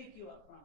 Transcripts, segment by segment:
pick you up from?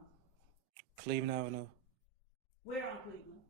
Cleveland Avenue. Where on Cleveland?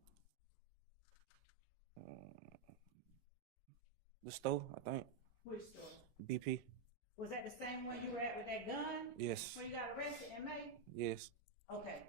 The store, I think. Which store? BP. Was that the same one you were at with that gun? Yes. Where you got arrested in May? Yes. Okay.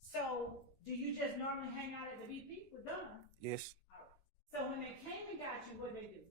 So, do you just normally hang out at the BP with guns? Yes. All right. So when they came and got you, what did they do?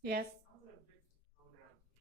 Yes.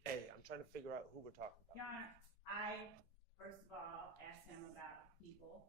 Hey, I'm trying to figure out who we're talking about. Your Honor, I, first of all, asked him about people,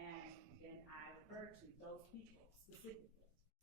and then I referred to those people specifically.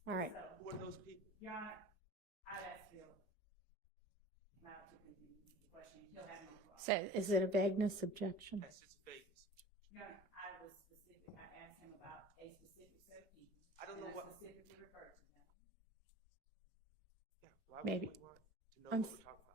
All right. So, Who are those people? Your Honor, I'd ask Phil not to continue the question. He'll have no problem. So is it a vagueness objection? Yes, it's Vegas. Your Honor, I was specific. I asked him about a specific set of people. I don't and know what. I specifically referred to them. Yeah, why would Maybe. we want to know I'm what we're talking about?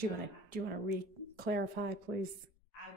Do you want to re-clarify, please? I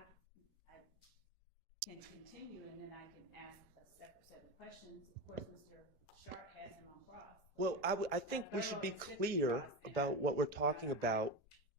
can continue, and then I can ask a separate set of questions. Of course, Mr. Schardt has him on cross. Well, I think we should be clear about what we're talking about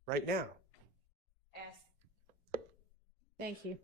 right now. Ask. Thank you.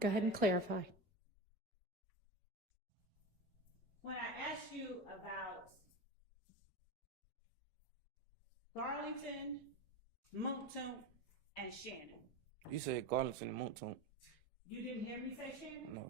Go ahead and clarify. When I asked you about Garlington, Moncton, and Shannon, You said Garlington and Moncton. you didn't hear me say Shannon? No.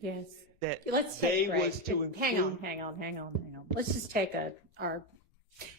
Yes. That Let's they take a break. was to include. Hang on. Let's just take our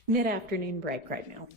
mid-afternoon break right now.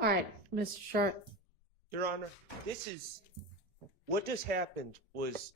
All right, Mr. Schardt. Your Honor, what just happened was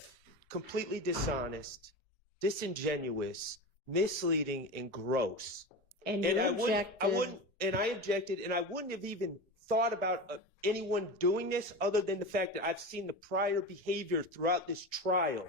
completely dishonest, disingenuous, misleading, and gross. And you objected. I objected, and I wouldn't have even thought about anyone doing this other than the fact that I've seen the prior behavior throughout this trial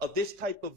of this type of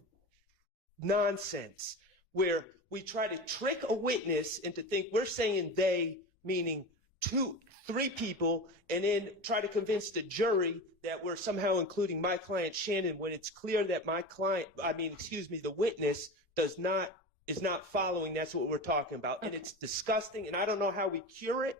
nonsense where we try to trick a witness into think we're saying they, meaning 3 people, and then try to convince the jury that we're somehow including my client Shannon when it's clear that the witness is not following. That's what we're talking about. And it's disgusting, and I don't know how we cure it,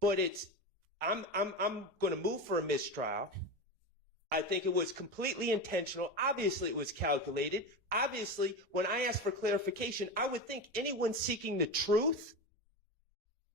but I'm going to move for a mistrial. I think it was completely intentional. Obviously, it was calculated. Obviously, when I asked for clarification, I would think anyone seeking the truth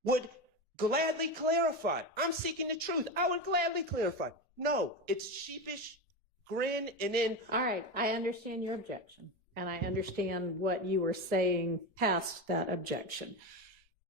would gladly clarify. I'm seeking the truth. I would gladly clarify. No, it's sheepish grin and then. All right, I understand your objection, and I understand what you were saying past that objection.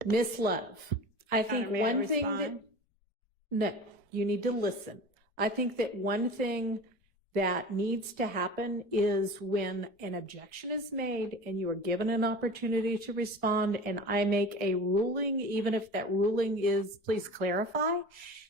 Miss Love, I think one thing that, no, you need to listen. I think that one thing that needs to happen is when an objection is made and you are given an opportunity to respond and I make a ruling, even if that ruling is, please clarify,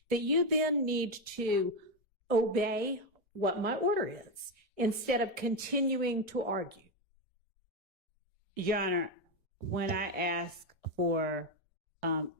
that you then need to obey what my order is instead of continuing to argue. Your Honor, when I ask for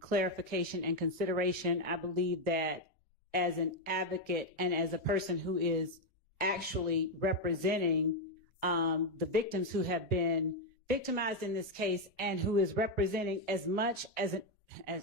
clarification and consideration, I believe that as an advocate and as a person who is actually representing the victims who have been victimized in this case and who is representing as much as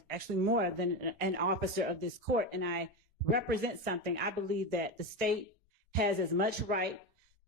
actually more than an officer of this court, and I represent something, I believe that the state has as much right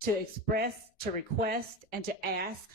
to express, to request, and to ask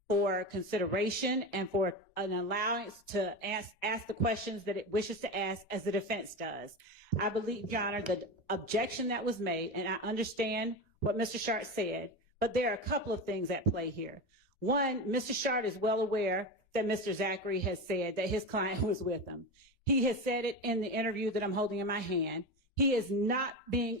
for consideration and for an allowance to ask the questions that it wishes to ask as the defense does. I believe, Your Honor, the objection that was made, and I understand what Mr. Schardt said, but there are a couple of things at play here. One, Mr. Schardt is well aware that Mr. Zachary has said that his client was with him. He has said it in the interview that I'm holding in my hand. He is not being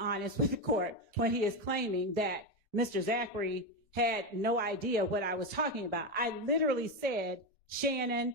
honest with the court when he is claiming that Mr. Zachary had no idea what I was talking about. I literally said Shannon,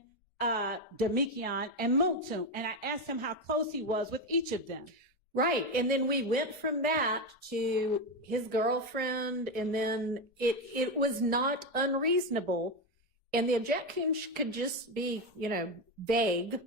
Demikian, and Motu, and I asked him how close he was with each of them. Right, and then we went from that to his girlfriend, and then it was not unreasonable, and the objection could just be, vague,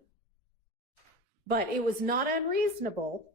but it was not unreasonable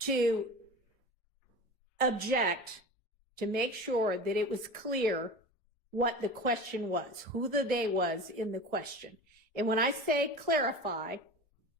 to object to make sure that it was clear what the question was, who the they was in the question. And when I say clarify,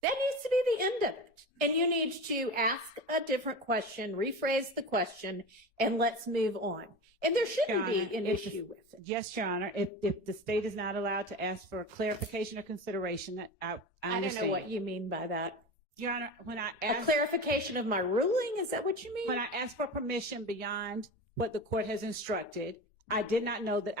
that needs to be the end of it. And you need to ask a different question, rephrase the question, and let's move on. And there shouldn't be an issue with it. Yes, Your Honor. If the state is not allowed to ask for clarification or consideration, that I understand. I don't know what you mean by that. Your Honor, when I A ask clarification of my ruling, is that what you mean? when I ask for permission beyond what the court has instructed, I did not know that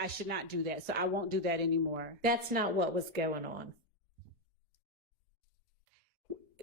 I should not do that, so I won't do that anymore. That's not what was going on.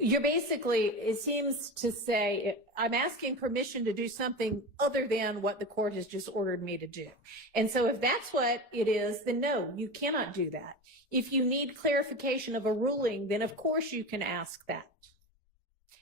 You're basically, it seems to say, I'm asking permission to do something other than what the court has just ordered me to do. And so if that's what it is, then no, you cannot do that. If you need clarification of a ruling, then of course you can ask that.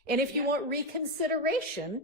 And if you want reconsideration,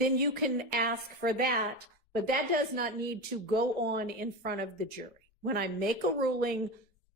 then you can ask for that, but that does not need to go on in front of the jury. When I make a ruling,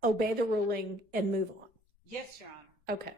obey the ruling and move on. Yes, Your Honor. Okay.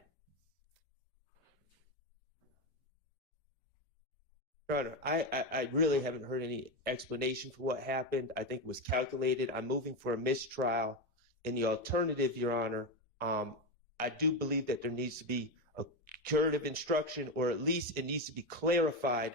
Your Honor, I really haven't heard any explanation for what happened. I think it was calculated. I'm moving for a mistrial. In the alternative, Your Honor, I do believe that there needs to be a curative instruction, or at least it needs to be clarified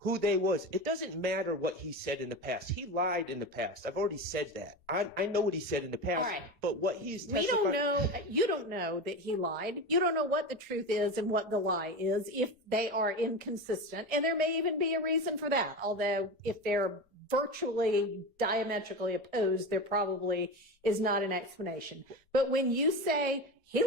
who they was. It doesn't matter what he said in the past. He lied in the past. I've already said that. I know what he said in the past. All right. But what he's We don't know, you don't know that he lied. You don't know what the truth is and what the lie is if they are inconsistent. And there may even be a reason for that. Although if they're virtually diametrically opposed, there probably is not an explanation. But when you say he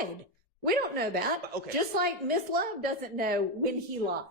lied, we don't know that. Okay. Just like Miss Love doesn't know when he lied.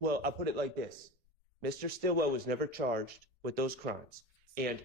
Well, I'll put it like this. Mr. Stillwell was never charged with those crimes. And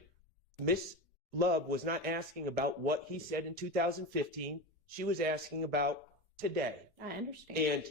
Miss Love was not asking about what he said in 2015. She was asking about today. I understand. And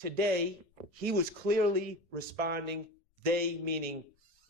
today, he was clearly responding, they meaning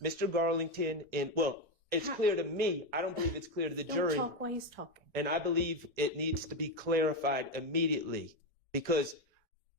Mr. Garlington, and, well, it's clear to me. I don't believe it's clear to the jury. Don't talk while he's talking. And I believe it needs to be clarified immediately because,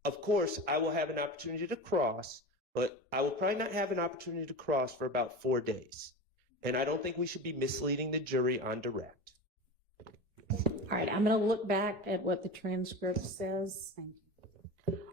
of course, I will have an opportunity to cross, but I will probably not have an opportunity to cross for about 4 days. And I don't think we should be misleading the jury on direct. All right, I'm going to look back at what the transcript says.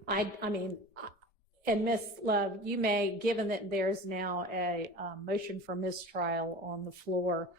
I mean, and Ms. Love, you may, given that there's now a motion for mistrial on the floor,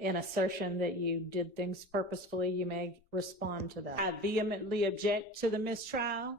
in assertion that you did things purposefully, you may respond to that. I vehemently object to the mistrial.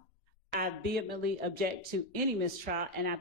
I vehemently object to any mistrial, and I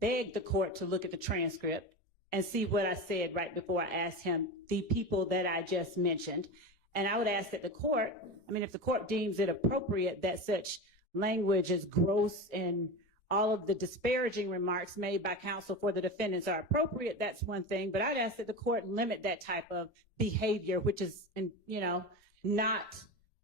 beg the court to look at the transcript and see what I said right before I asked him the people that I just mentioned. And I would ask that the court, I mean, if the court deems it appropriate that such language is gross and all of the disparaging remarks made by counsel for the defendants are appropriate, that's one thing. But I'd ask that the court limit that type of behavior, which is, you know, not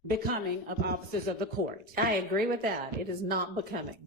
becoming of officers of the court. I agree with that. It is not becoming.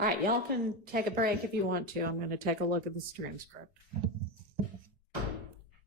All right, y'all can take a break if you want to. I'm going to take a look at this transcript.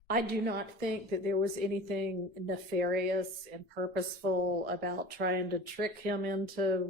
I do not think that there was anything nefarious and purposeful about trying to trick him into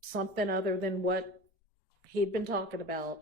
something other than what he'd been talking about.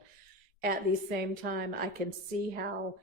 At the same time, I can see how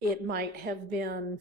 it might have been,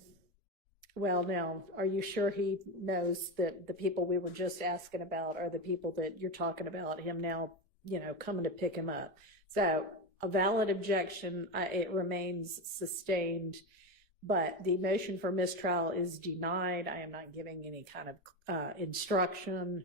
well, now, are you sure he knows that the people we were just asking about are the people that you're talking about, him now, you know, coming to pick him up? So a valid objection, it remains sustained. But the motion for mistrial is denied. I am not giving any kind of instruction.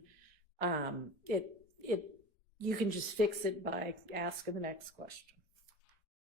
You can just fix it by asking the next question.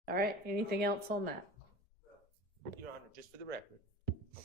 All right, anything else on that? Your Honor, just for the record.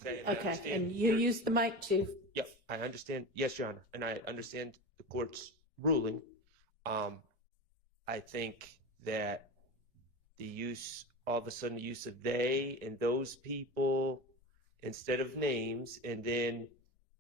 Okay. Okay, and you use the mic too. Yeah, I understand. Yes, Your Honor, and I understand the court's ruling. I think that the use, all of a sudden, the use of they and those people instead of names, and then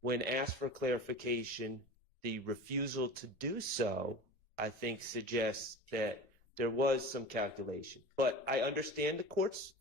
when asked for clarification, the refusal to do so, I think suggests that there was some calculation. But I understand the court's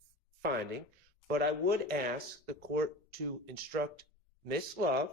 finding, but I would ask the court to instruct Ms. Love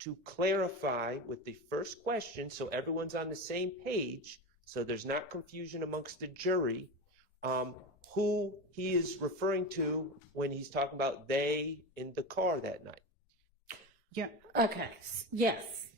to clarify with the first question so everyone's on the same page, so there's not confusion amongst the jury who he is referring to when he's talking about they in the car that night. Yeah. Okay, yes,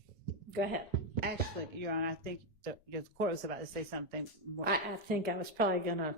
go ahead. Actually, Your Honor, I think the court was about to say something more. I think I was probably gonna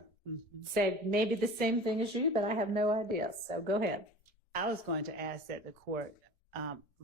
say maybe the same thing as you, but I have no idea, so go ahead. I was going to ask that the court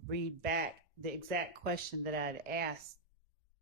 read back the exact question that I had asked,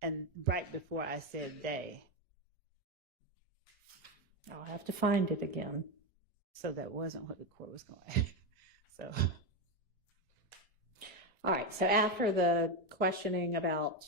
and right before I said they. I'll have to find it again. So that wasn't what the court was going. So. All right, so after the questioning about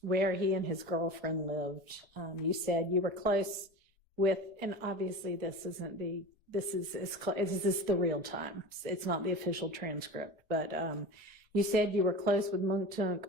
where he and his girlfriend lived, you said you were close with, and obviously this is the real time. It's not the official transcript, but you said you were close with Munktunk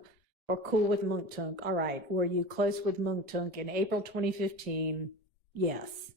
or cool with Munktunk. All right, were you close with Munktunk in April 2015? Yes.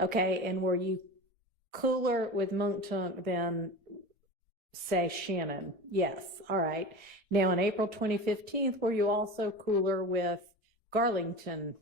Okay, and were you cooler with Munktunk than, say, Shannon? Yes. All right. Now, in April 2015, were you also cooler with Garlington?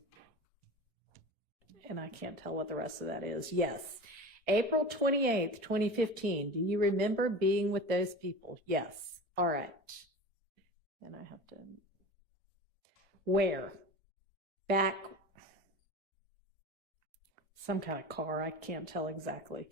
And I can't tell what the rest of that is. Yes. April 28th, 2015, do you remember being with those people? Yes. All right. And I have to, where? Back, some kind of car. I can't tell exactly.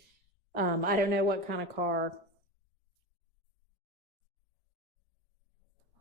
I don't know what kind of car.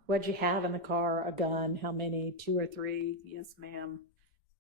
What'd you have in the car? A gun? How many? 2 or 3? Yes, ma'am.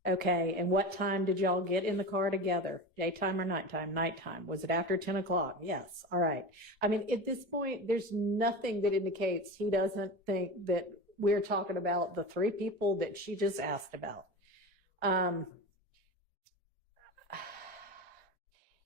Okay, and what time did y'all get in the car together? Daytime or nighttime? Nighttime. Was it after 10 o'clock? Yes. All right. I mean, at this point, there's nothing that indicates he doesn't think that we're talking about the 3 people that she just asked about.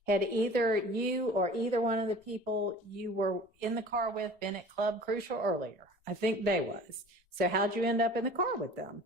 Had either you or either one of the people you were in the car with been at Club Crucial earlier? I think they was. So how'd you end up in the car with them?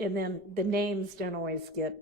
And then the names don't always get,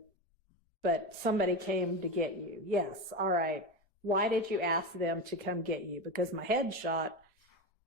but somebody came to get you. Yes. All right. Why did you ask them to come get you? Because my head shot.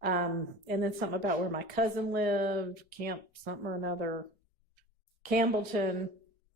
And then something about where my cousin lived, Camp something or another, Campbellton.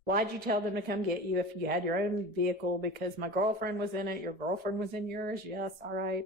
Why'd you tell them to come get you if you had your own vehicle? Because my girlfriend was in it. Your girlfriend was in yours. Yes. All right.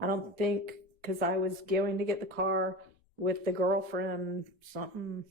I don't think, because I was going to get the car with the girlfriend, something.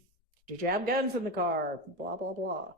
Did you have guns in the car? Blah, blah, blah.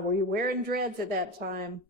Were you wearing dreads at that time?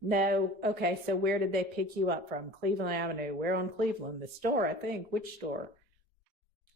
No. Okay, so where did they pick you up from? Cleveland Avenue. Where on Cleveland? The store, I think. Which store?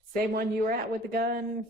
Same one you were at with the gun?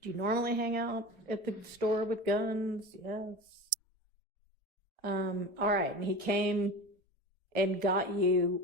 Do you normally hang out at the store with guns? Yes. All right, and he came and got you.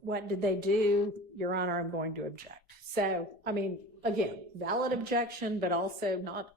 What did they do? Your Honor, I'm going to object. So, I mean, again, valid objection, but also not,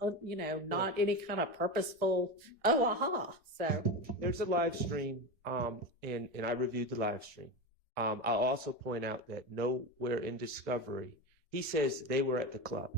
not any kind of purposeful, oh, aha. So there's a live stream, and I reviewed the live stream. I'll also point out that nowhere in discovery, he says they were at the club,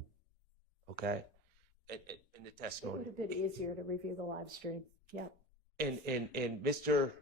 okay, in the testimony. It would have been easier to review the live stream. Yep. And Mr.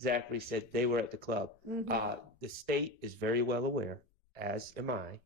Zachary said they were at the club. Mm-hmm. The state is very well aware, as am I,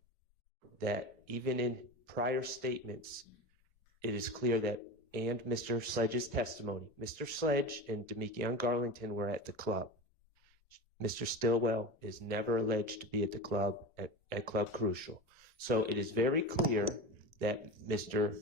that even in prior statements, it is clear that, and Mr. Sledge's testimony, Mr. Sledge and Demekion Garlington were at the club. Mr. Stillwell is never alleged to be at the club at Club Crucial. So it is very clear that Mr.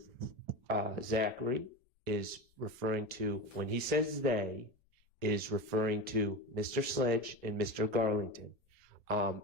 Zachary is referring to, when he says they, is referring to Mr. Sledge and Mr. Garlington.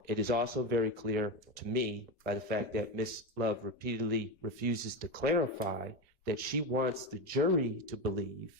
It is also very clear to me by the fact that Ms. Love repeatedly refuses to clarify that she wants the jury to believe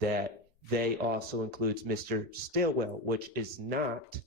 that they also includes Mr. Stillwell, which is not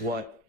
what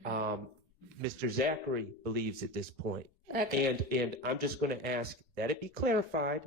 Mr. Zachary believes at this point. Okay. And I'm just going to ask that it be clarified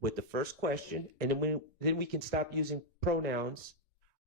with the first question, and then we can stop using pronouns.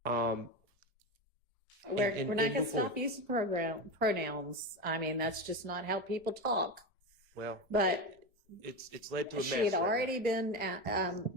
We're not going to stop using pronouns. I mean, that's just not how people talk. Well, but it's led to a mess. She had already been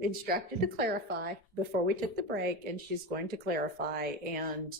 instructed to clarify before we took the break, and she's going to clarify. And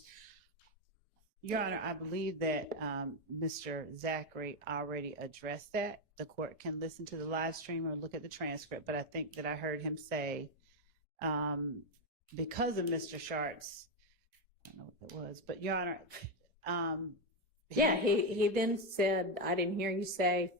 Your Honor, I believe that Mr. Zachary already addressed that. The court can listen to the live stream or look at the transcript, but I think that I heard him say, because of Mr. Schart's, I don't know what that was, but Your Honor, yeah, he then said, I didn't hear you say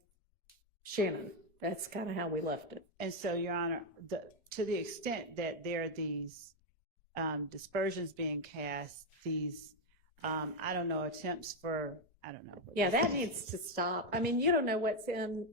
Shannon. That's kind of how we left it. And so, Your Honor, to the extent that there are these dispersions being cast, these, I don't know, attempts for, I don't know. Yeah, that needs to stop. I mean, you don't know what's in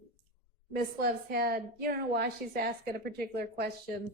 Miss Love's head. You don't know why she's asking a particular question.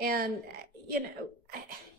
And, you know,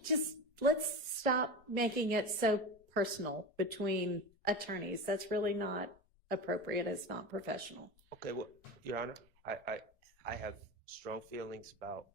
just let's stop making it so personal between attorneys. That's really not appropriate. It's not professional. Okay, well, Your Honor, I have strong feelings about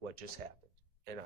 what just happened,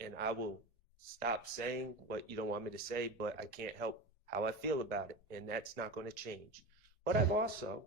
and I will stop saying what you don't want me to say, but I can't help how I feel about it, and that's not going to change. But I've also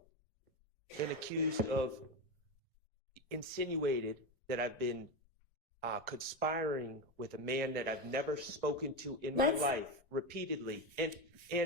been accused of insinuated that I've been conspiring with a man that I've never spoken to in my life repeatedly, and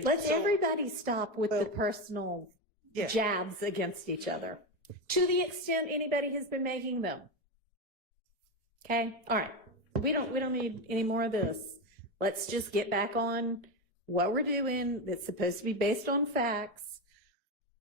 let's so, everybody stop with the personal jabs against each other, to the extent anybody has been making them. Okay, all right. We don't need any more of this. Let's just get back on what we're doing. That's supposed to be based on facts.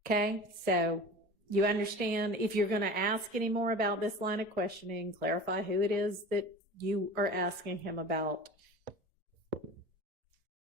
Okay, so you understand, if you're going to ask any more about this line of questioning, clarify who it is that you are asking him about.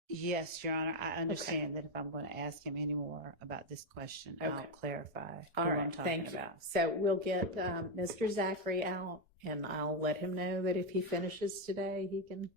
Yes, Your Honor, I understand that if I'm going to ask him any more about this question, I'll clarify All who right, I'm talking thank you. about. So we'll get Mr. Zachary out, and I'll let him know that if he finishes today, he can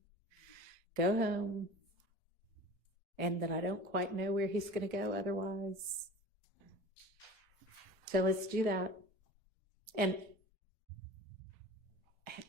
go home, and that I don't quite know where he's going to go otherwise. So let's do that. And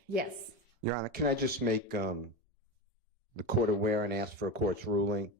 yes. Your Honor, can I just make the court aware and ask for a court's ruling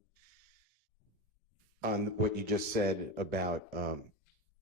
on what you just said about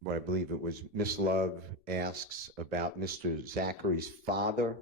what I believe it was Miss Love asks about Mr. Zachary's father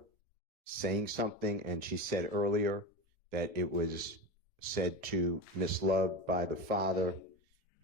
saying something, and she said earlier that it was said to Miss Love by the father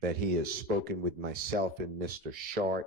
that he has spoken with myself and Mr. Schardt.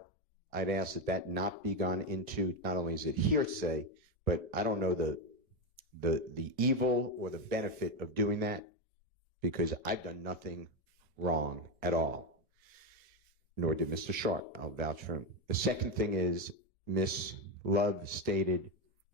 I'd ask that that not be gone into, not only is it hearsay, but I don't know the evil or the benefit of doing that, because I've done nothing wrong at all, nor did Mr. Schardt. I'll vouch for him. The second thing is Miss Love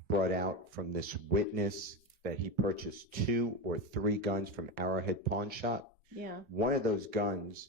brought out from this witness that he purchased 2 or 3 guns from Arrowhead Pawn Shop. Yeah. One of those guns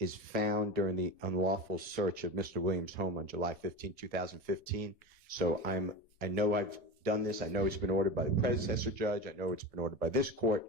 is found during the unlawful search of Mr. Williams' home on July 15, 2015. So I know I've done this. I know it's been ordered by the predecessor judge. I know it's been ordered by this court.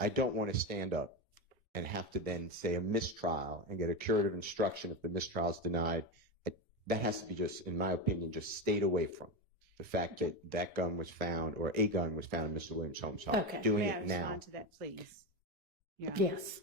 I don't want to stand up and have to then say a mistrial and get a curative instruction if the mistrial is denied. That has to be just, in my opinion, just stayed away from the fact that that gun was found, or a gun was found in Mr. Williams' home. So I'm doing it now. May I respond to that, please? Your Honor? Yes.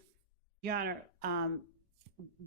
Your Honor,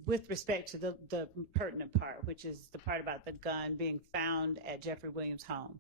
with respect to the pertinent part, which is the part about the gun being found at Jeffrey Williams' home,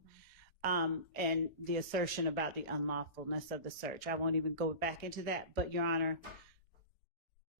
and the assertion about the unlawfulness of the search, I won't even go back into that. But Your Honor,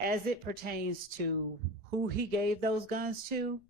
as it pertains to who he gave those guns to,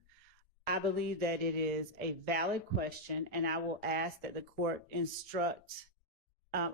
I believe that it is a valid question, and I will ask that the court instruct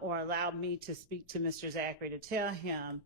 or allow me to speak to Mr. Zachary to tell him,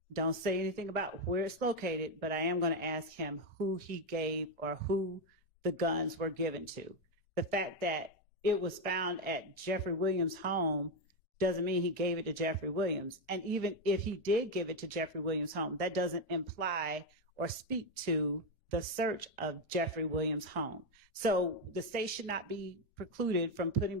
don't say anything about where it's located, but I am going to ask him who he gave or who the guns were given to. The fact that it was found at Jeffrey Williams' home doesn't mean he gave it to Jeffrey Williams. And even if he did give it to Jeffrey Williams' home, that doesn't imply or speak to the search of Jeffrey Williams' home. So the state should not be precluded from putting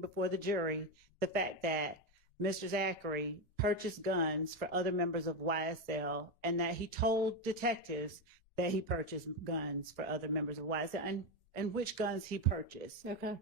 before the jury the fact that Mr. Zachary purchased guns for other members of YSL, and that he told detectives that he purchased guns for other members of YSL, and which guns he purchased. Okay.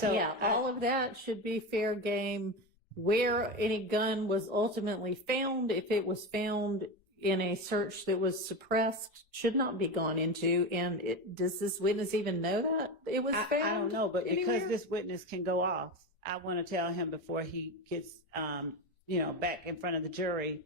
So yeah, all of that should be fair game. Where any gun was ultimately found, if it was found in a search that was suppressed, should not be gone into. And does this witness even know that it was found? I don't know, but anywhere? because this witness can go off, I want to tell him before he gets, back in front of the jury,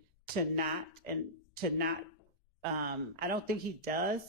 I don't think he does.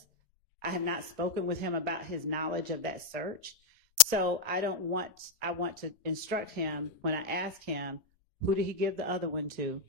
I have not spoken with him about his knowledge of that search. So I want to instruct him when I ask him, who did he give the other one to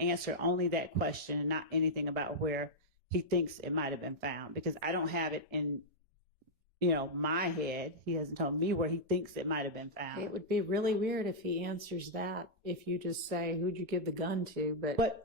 answer only that question and not anything about where he thinks it might have been found, because I don't have it in, my head. He hasn't told me where he thinks it might have been found. It would be really weird if he answers that, if you just say, who'd you give the gun to? But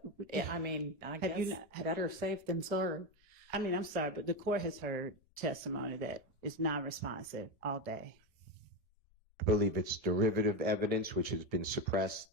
I mean, I guess better safe than sorry. I mean, I'm sorry, but the court has heard testimony that is non-responsive all day. I believe it's derivative evidence, which has been suppressed.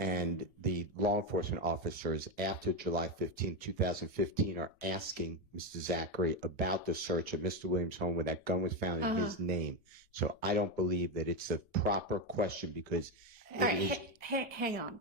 And the law enforcement officers after July 15, 2015 are asking Mr. Zachary about the search of Mr. Williams' home where that gun was found in his name. So I don't believe that it's a proper question because... All right, hang on.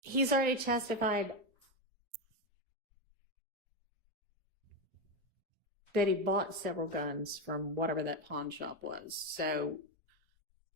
He's already testified that he bought several guns from whatever that pawn shop was. So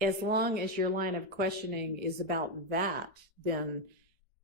as long as your line of questioning is about that, then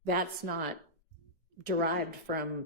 that's not derived from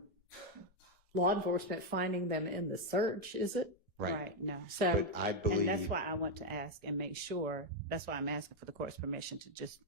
law enforcement finding them in the search, is it? Right, no. So, But I believe... And that's why I want to ask and make sure, that's why I'm asking for the court's permission to just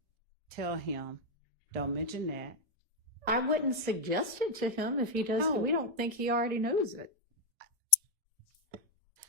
tell him, don't mention that. I wouldn't suggest it to him if he does. No. We don't think he already knows it.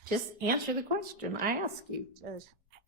Just answer the question I ask you. Judge,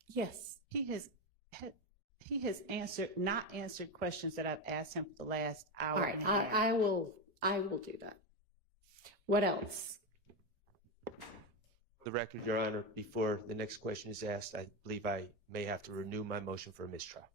Yes. he has not answered questions that I've asked him for the last hour. All right. and a half. I will do that. What else? The record, Your Honor, before the next question is asked, I believe I may have to renew my motion for a mistrial.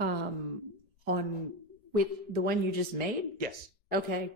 On with the one you just made? Yes, Okay.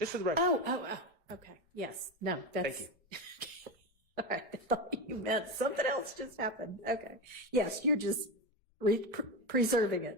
just for the record. Oh, okay. Yes. No, that's. Thank you. All right. I thought you meant something else just happened. Okay. Yes, you're just preserving it.